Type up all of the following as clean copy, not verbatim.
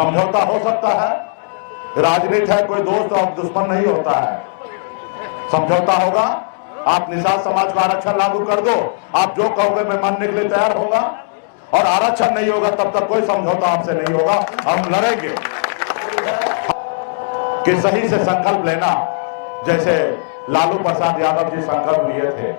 समझौता हो सकता है, राजनीति है, कोई दोस्त और दुश्मन नहीं होता है। समझौता होगा, आप निषाद समाज को आरक्षण लागू कर दो, आप जो कहोगे मैं मानने के लिए तैयार होगा, और आरक्षण नहीं होगा तब तक कोई समझौता आपसे नहीं होगा। हम लड़ेंगे कि सही से संकल्प लेना, जैसे लालू प्रसाद यादव जी संकल्प लिए थे,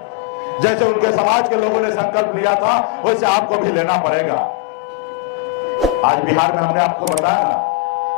जैसे उनके समाज के लोगों ने संकल्प लिया था, वैसे आपको भी लेना पड़ेगा। आज बिहार में हमने आपको बताया ना,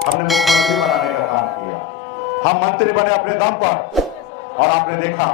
हमने मुख्यमंत्री बनाने का काम किया, हम मंत्री बने अपने दम पर, और आपने देखा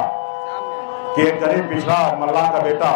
कि एक गरीब पिछड़ा मल्लाह का बेटा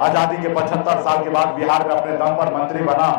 आजादी के 75 साल के बाद बिहार में अपने दम पर मंत्री बना।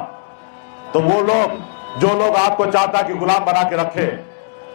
तो वो लोग, जो लोग आपको चाहता कि गुलाम बना के रखे,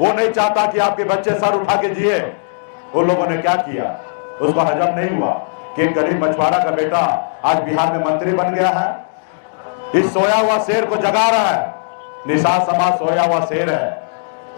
वो नहीं चाहता कि आपके बच्चे सर उठा के जिए, वो लोगों ने क्या किया, उसको हजम नहीं हुआ कि एक गरीब मछुआरा का बेटा आज बिहार में मंत्री बन गया है। इस सोया हुआ शेर को जगा रहा है, निषाद समाज सोया हुआ शेर है।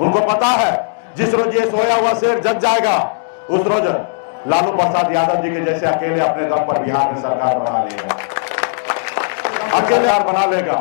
उनको पता है जिस रोज ये सोया हुआ शेर जग जाएगा, उस रोज लालू प्रसाद यादव जी के जैसे अकेले अपने दम पर बिहार में सरकार बना लेगा, अकेले बना लेगा।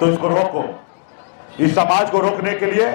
तो इसको रोको, इस समाज को रोकने के लिए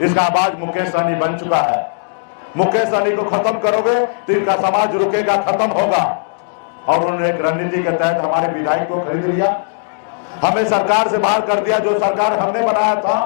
इसका आवाज मुकेश सहनी बन चुका है। मुकेश सहनी को खत्म करोगे तो इनका समाज रुकेगा, खत्म होगा। और उन्होंने एक रणनीति के तहत हमारे विधायक को खरीद लिया, हमें सरकार से बाहर कर दिया, जो सरकार हमने बनाया था,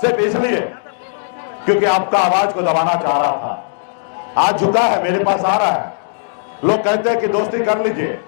सिर्फ इसलिए क्योंकि आपका आवाज को दबाना चाह रहा था। आज झुका है, मेरे पास आ रहा है, लोग कहते हैं कि दोस्ती कर लीजिए,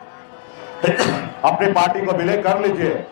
अपनी पार्टी को विलय कर लीजिए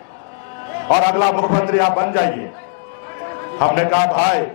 और अगला मुख्यमंत्री आप बन जाइए। हमने कहा भाई,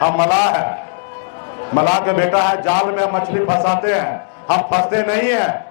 हम मलाह है, मलाह के बेटा है, जाल में मछली फंसाते हैं, हम फंसते नहीं हैं।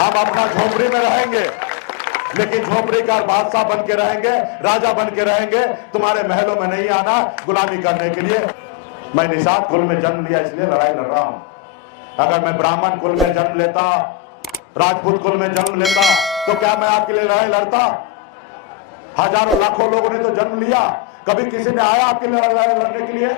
हम अपना झोपड़ी में रहेंगे, लेकिन झोपड़ी का बादशाह बन के रहेंगे, राजा बन के रहेंगे। तुम्हारे महलों में नहीं आना गुलामी करने के लिए। मैं निषाद कुल में जन्म लिया इसलिए लड़ाई लड़ रहा हूं। अगर मैं ब्राह्मण कुल में जन्म लेता, राजपूत कुल में जन्म लेता, तो क्या मैं आपके लिए लड़ाई लड़ता? हजारों लाखों लोगों ने तो जन्म लिया, कभी किसी ने आया आपके लिए लड़ाई लड़ने के लिए?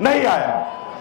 नहीं आया।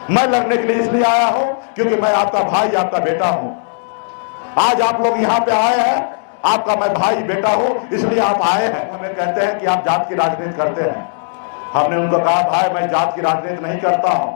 मैं लड़ने के लिए इसलिए आया हूं क्योंकि मैं आपका भाई, आपका बेटा हूं। आज आप लोग यहाँ पे आए हैं, आपका मैं भाई बेटा हूं, इसलिए आप आए हैं। हमें कहते हैं कि आप जात की राजनीति करते हैं। हमने उनको कहा भाई, मैं जात की राजनीति नहीं करता हूं,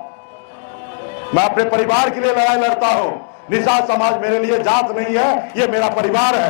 मैं अपने परिवार के लिए लड़ाई लड़ता हूं। निषाद समाज मेरे लिए जात नहीं है, ये मेरा परिवार है।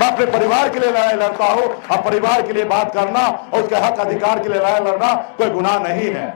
मैं अपने परिवार के लिए लड़ाई लड़ता हूं, और परिवार के लिए बात करना और उसके हक अधिकार के लिए लड़ाई लड़ना कोई गुनाह नहीं है।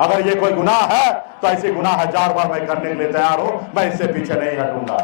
अगर ये कोई गुनाह है तो ऐसे गुनाह 1000 बार मैं करने के लिए तैयार हूं, मैं इससे पीछे नहीं हटूंगा।